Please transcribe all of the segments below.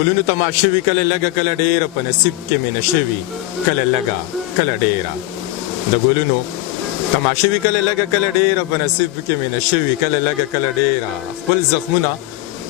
ګلونو تماشه وي کله لږه کله ډېره په نصیب کې مې نشه وي کله لږه کله ډېره د ګلونو تماشه وي کله لږه کله ډېره په نصیب کې مې نشه وي کله لږه کله ډېره خپل زخمونه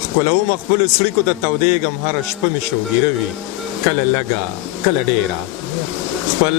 ښکلوم خپلو څړیکو ته تودېږم هره شپه مې شوګیره وي کله لږه کله ډېره خپل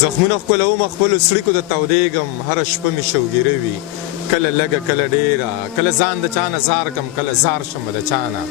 زخمونه ښکلوم خپلو څړیکو ته تودېږم هره شپه مې شوګیره وي کله لږه کله ډېره کله ځان د چا نه زار کم کله زار شم د چا نه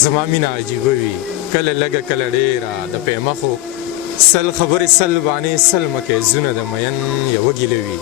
زما مینه عجیبه وي کله لږه کله ډېره د پیمخو سل خبرې سل بانې سل مکیزونه د مین یوه ګیله وي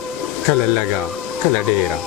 کله لږه کله ډېره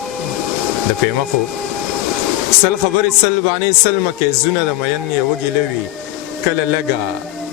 د پیمخو سل خبرې سل بانې سل مکیزونه د مین یوه ګیله وي کله لږه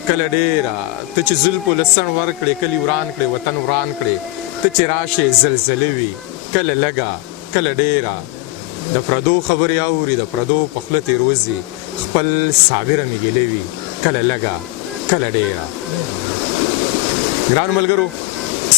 کله ډېره ته چې زلفو له سڼ ورکړې کلي وران کړې وطن وران کړې ته چې راشې زلزله وي کله لږه کله ډېره د پردو خبرې اوري د پردو په خوله تېروځي خپل صابره مې ګیله وي کله لږه کله ډېره ګرانو ملګرو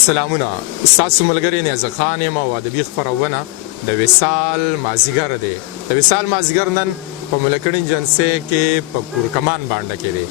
سلامونه ستاسو ملګری نیازه خان یم او ادبي خپرونه د وصال مازدیګر دی د وصال مازدیګر نن په ملکړین جنسې کې په کورکمان بانډه کې دی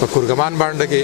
په کورکمان بانډه کې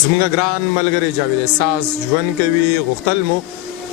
زموږ ګران ملګری جاوید احساس ژوند کوي غوښتل مو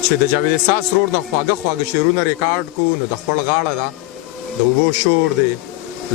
چې د جاوید احساس رور نه خواږه خواږه شعرونه ریکارډ کو نو د خپل غاړه ده د اوبو شور دی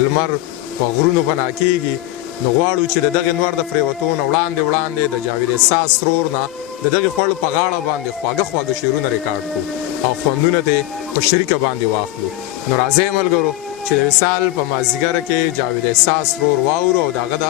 لمر په غرونو پناه کېږي نو غواړو چې د دغې نور د پرېوتو نه وړاندې د جاوید احساس رور نه د دغې خوړ په غاړه باندې خواږه خواږه شعرونه ریکارډ کو او خوندونه دې په شریکه باندې واخلو نو راځئ ملګرو چې د وصال په مازدیګر کې جاوید احساس رور واورو او د هغه د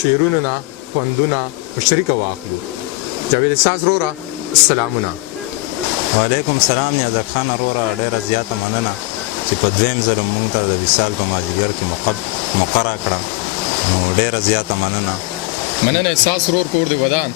شعرونو نه خوندونه په شریکه واخلو جاوید احساس روره سلامونه وعلیکم سلام نیازک خان وروره ډېره زیاته مننه چې په دویم ځل مونږ ته د وصال په مازدیګر کې مقرره کړه نو ډېره زیاته مننه احساس رور کور دی ودان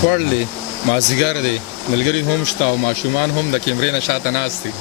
خوړ دی مازدیګر دی ملګري هم شته او ماشومان هم د کیمرې نه شاته ناست دي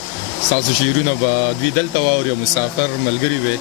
ستاسو شعرونه به دوی دلته واوري او مسافر ملګري وي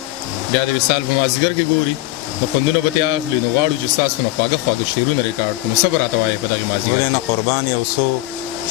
بیا د وصال په مازدیګر کې ګوري نو خوندونه به ترې اخلي نو غواړو چې ستاسو نه خواږه خواږه شعرونه ریکارډ کړو نو څه به راته وایې په دغې مازدیګر ولې نه قربان یو څو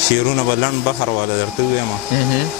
شعرونه به لنډ بخر والا درته ووایم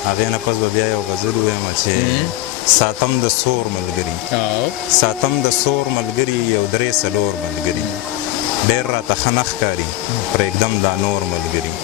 هغې نه پس به بیا یو غزل ووایم چې ساتم د سور ملګري ساتم د سور ملګري یو درې څلور ملګري ډېر راته ښه نه ښکاري پرېږدم دا نور ملګري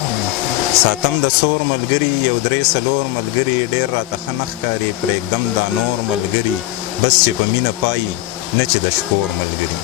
ساتم د سور ملګري یو درې څلور ملګري ډېر راته ښه نه ښکاري پرېږدم دا نور ملګري بس چې په مینه پایي نه چې د شکور ملګري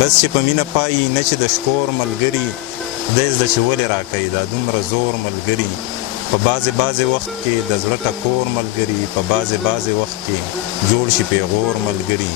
بس چې په مینه پایي نه چې د شکور ملګري دی زده چې ولې راکوي دا دومره زور ملګري په بعضې وخت کې د زړه ټکور ملګري په بعضې وخت کې جوړ شي پیغور ملګري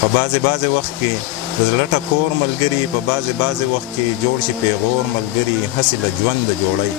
په بعضې وخت کې د زړه ټکور ملګري په بعضې وخت کې جوړ شي پیغور ملګري هسې له ژونده جوړی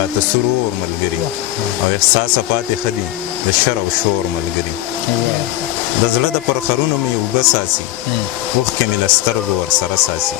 راته سرور ملګري او احساسه پاتې ښه دي د شر او شور ملګري د زړه د پرخرونو مې اوبه ساسي اوښکې مې له سترګو ورسره ساسي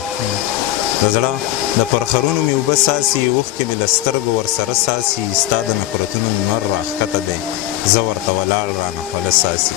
د زړه د پرخرونو مې اوبه ساسي اوښکې مې له سترګو ورسره ساسي ستا د نفرتونو لمر راښکته دی زه ورته ولاړ رانه خوله ساسي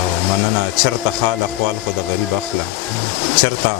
او مننه چېرته خاله خوال خو د غریب اخله چېرته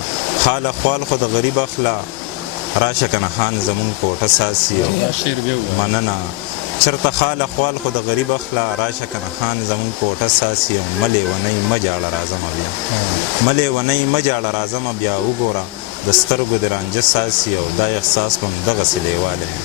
خاله خوال خو د غریب اخله راشه که نه خان زمونږ کوټه ساسي او مننه چېرته خاله خوال خو د غریب اخله راشه که نه خان زمونږ کوټه ساسي او مه لیونۍ مه جاړه راځمه بیا مه لیونۍ مه جاړه راځمه بیا وګوره د سترګو د رانجه ساسي او دا احساس به م دغسې لیواله وي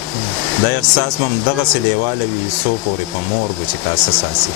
دا احساس به م دغسې لیواله وي څو پورې په مورګو چې کاسه ساسي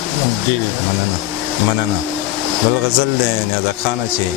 مننه بل غزل دی نیازک خانه چې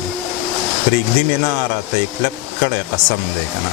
پرېږدي مې نه راته یې کلک کړی قسم دی که نه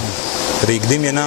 پرېږدي مې نه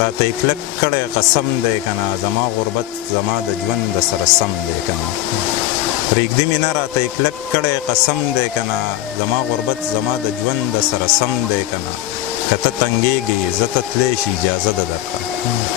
راته یې کلک کړی قسم دی که نه زما غربت زما د ژوند د سره سم دی که نه پرېږدي مې نه راته یې کلک کړی قسم دی که نه زما غربت زما د ژوند د سره سم دی که نه که ته تنګېږې زه ته تلی شي اجازه ده درته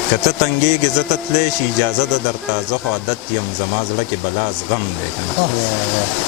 که ته تنګېږې زه ته تلی شي اجازه ده درته زه خو عادت یم زما زړه کې بلا زغم دی که نه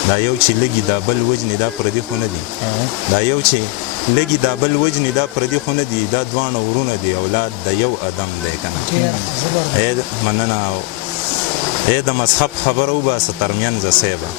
دا یو چې لږي دا بل وجنې دا پردي خو نه دي دا یو چې لږي دا بل وجنې دا پردي خو نه دي دا دواړه ورونه دي اولاد د یو ادم دی که نه مننه ای د مذهب خبره وباسه تر منځه صیبه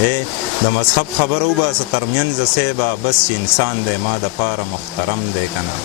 ای د مذهب خبره وباسه تر منځه صیبه بس چې انسان دی ما دپاره محترم دی که نه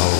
او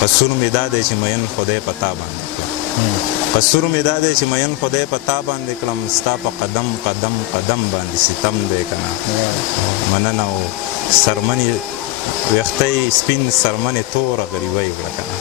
په سور مې دا دی چې مین خدای په تا باندې کړه قصور مې دا دی چې مین خدای په تا باندې کړم ستا په قدم قدم قدم باندې ستم دی که نه مننه او سرمنې ویښته سپین سرمنې توره غریبۍ کړه که نه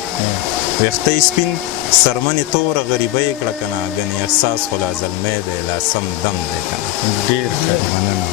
ویښته سپین سرمنې توره غریبۍ کړه که نه ګنې احساس خو لا زلمی دی لا سم دم دی که نه ډېر مننه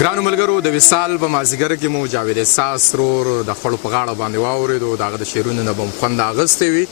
ګرانو ملګرو د وصال په مازدیګر کې مو جاوید احساس رور د خړو په غاړه باندې واورېدو د هغه د شعرونو نه به مو خوند اخیستی وي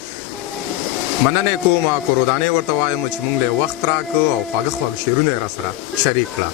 مننه یې کوم کورودانې ورته وایم چې موږ له وخت راکړو او خواږه خواږه شعرونه یې راسره شریک کړه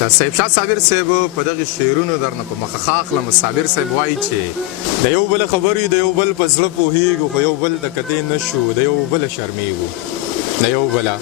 د صاحب شاه صابر صاحب په دغې شعرونو درنه په مخه اخلم صابر صاحب وایي چې د یو بل خبرې د یو بل په زړه پوهېږو خو یو بل د کتې نه شو د یو بله شرمېږو د یو بله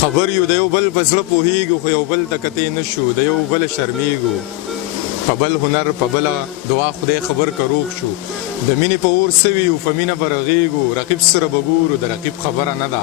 خبر یو د یو بل په زړه پوهېږو خو یو بل د کتې نه شو د یو بله شرمېږو په بل هنر په بله دعا خدای خبر که روغ شو د مینې په اور سوي یو په مینه به رغېږو رقیب سره به ګورو د رقیب خبره نه ده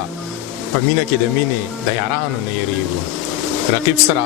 په مینه کې د مینې د یارانو نه یېرېږو رقیب سره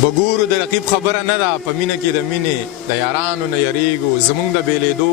به ګورو د رقیب خبره نه ده په مینه کې د مینې د یارانو نه یېرېږو زموږ د بېلېدو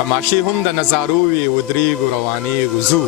تماشې هم د نظارو وي ودرېږو روانېږو ځو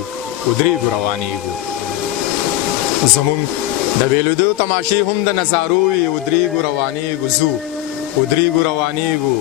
ودرېږو روانېږو زمون د بېلېدو تماشې هم د نظارو وي ودرېږو روانېږو ځو ودرېږو روانېږو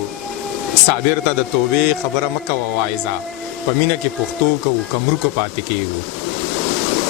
صابر ته د توبې خبره مه کوه وایزه په مینه کې پښتو کوو که مروکه پاتې کېږو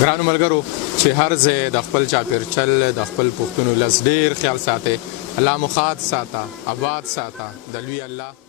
ګرانو ملګرو چې هر ځای د خپل چاپېرچل د خپل پښتون ولس ډېر خیال ساتئ الله مو ښاد ساته آباد ساته د لوی الله